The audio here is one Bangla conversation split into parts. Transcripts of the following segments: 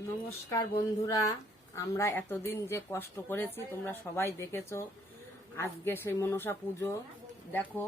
নমস্কার বন্ধুরা, আমরা এতদিন যে কষ্ট করেছি তোমরা সবাই দেখেছো। আজকে সেই মনসা পুজো দেখো,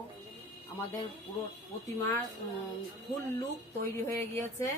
আমাদের পুরো প্রতিমার ফুল লুক তৈরি হয়ে গিয়েছে।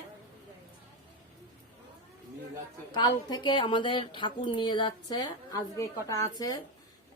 কাল থেকে আমাদের ঠাকুর নিয়ে যাচ্ছে, আজকে কটা আছে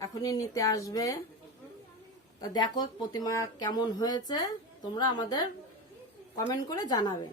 এখনই নিতে আসবে। তা দেখো প্রতিমা কেমন হয়েছে, তোমরা আমাদের কমেন্ট করে জানাবে।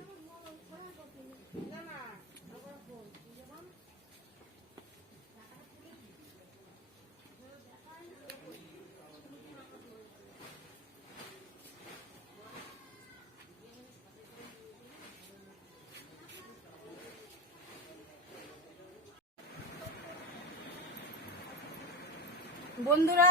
বন্ধুরা,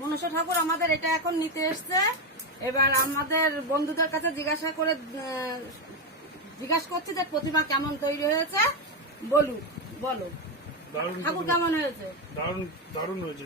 মনসা ঠাকুর আমাদের এটা এখন নিতে এসছে। এবার আমাদের বন্ধুদের কাছে জিজ্ঞাসা করছে যে প্রতিমা কেমন তৈরি হয়েছে। বলো ঠাকুর কেমন হয়েছে? দারুণ হয়েছে,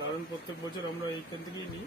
দারুণ। প্রত্যেক বছর আমরা এইখান থেকেই নিই,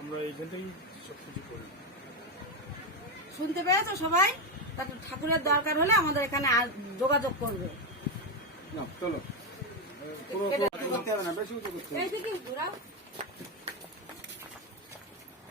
আমরা এইখান থেকেই সবকিছু করি। শুনতে পেয়েছো সবাই? ঠাকুরের দরকার হলে আমাদের এখানে যোগাযোগ করবে। চলো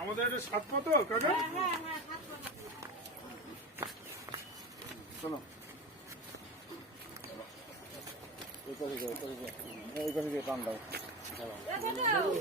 আমাদের এটা 7 পা তো কাকা। চলো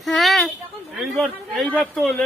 হ্যাঁ এইবার তোল।